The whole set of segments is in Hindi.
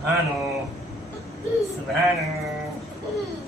Subhano. Subhano.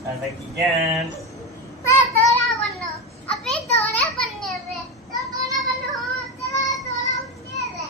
Alakian. Dora बनो। अबे Dora बनने दे। तो Dora बनो। चलो Dora बनने दे।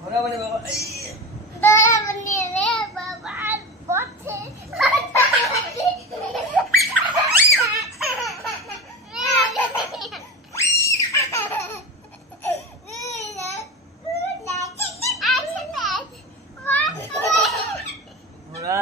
Dora बने बाबा। Dora बनने दे बाबा बहुत थे।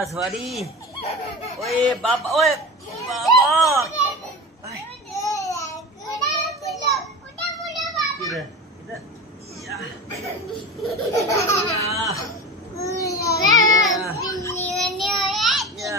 Sorry. Oi, Baba, oi, Baba. Tidak, tidak. Ya.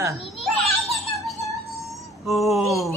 Oh.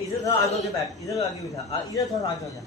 इधर थोड़ा आगे के बैठ, इधर आगे बैठा, इधर थोड़ा आगे हो जा,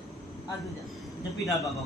आगे जा, जप्पी डाल बाबा,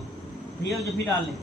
भैया जप्पी डाल ले,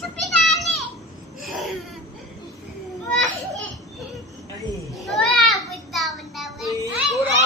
जप्पी डाल ले, थोड़ा बुद्धा बुद्धा थोड़ा,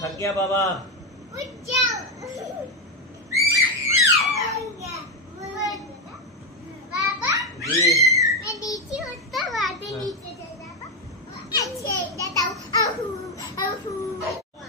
थक गया बाबा। बाबा जी मैं नीचे उठता वादे नीचे चल जाता। अच्छे जाता हूँ।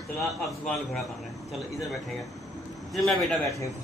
चलो अब सुभान घोड़ा पकड़ रहे हैं। चलो इधर बैठेगा, इधर मैं बेटा बैठेगा।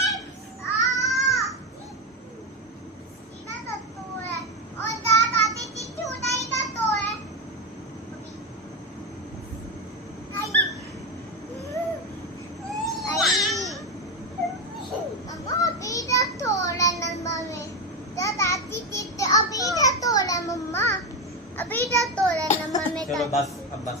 चलो बस अब बस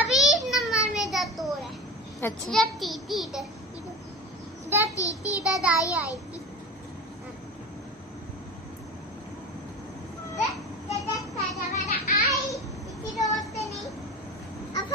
अभी इस नंबर में दत्तोर है। अच्छा इधर टीटी इधर दाई आई थी। आई इसी रोड से नहीं। अब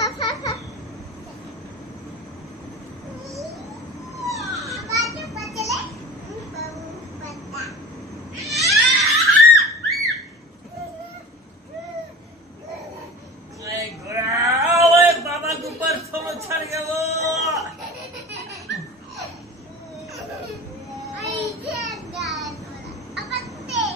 बाबा के ऊपर थोड़ा चढ़ गया वो।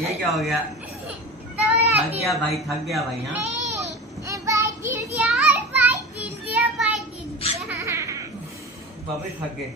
ये क्या हो गया? थक गया भाई, थक गया भाई। हाँ बाबा थक गए।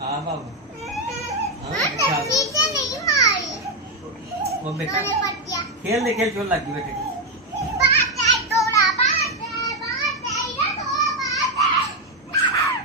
हाँ बाबा वो बेटा खेल ले, खेल चोट लगी बेटे को।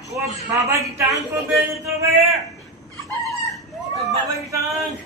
वो बाबा की टांग को बेच दो बे, बाबा की टांग।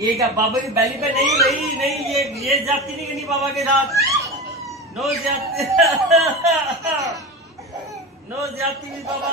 ये क्या बाबा की बैली पे? नहीं नहीं नहीं, ये जाती नहीं करनी बाबा के साथ। नो जाती, नो जाती नहीं बाबा।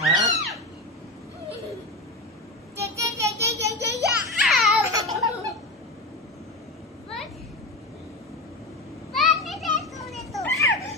हाँ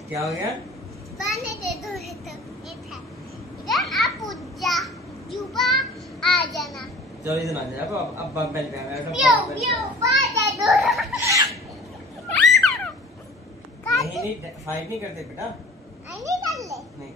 क्या हो गया? आ जाना। चलो इधर आ जा। अब बैल पे नहीं फाइट नहीं करते बेटा। नहीं कर ले। नहीं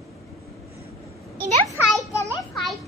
इधर फाइट कर ले, फाइट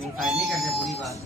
नहीं, फाइट नहीं करते, पूरी बात।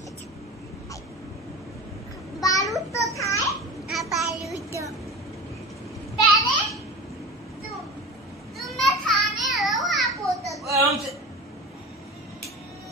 बालू तो था बालू तो पहले तुमने खाने आओ आप होता आराम से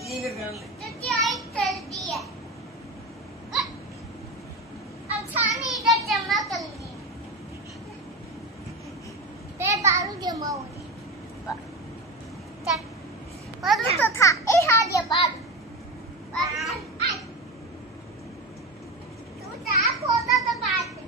ये कर ले तो क्या करती है अब खाने इधर जमा करनी ते बालू जमा हो चल बालू तो था ए हाँ ये बालू तू जा खोदा तो बात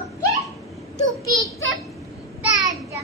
ओके तू पीछे बैठ जा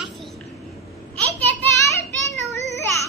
ऐसे ऐसे पैर पे नुल है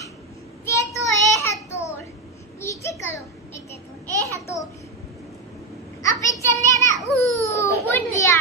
ये तो ए है तोड़ नीचे करो ऐसे तो ए है तो अब ये चलने ना उड़ गया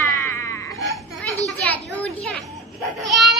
नीचे आ गया उड़ गया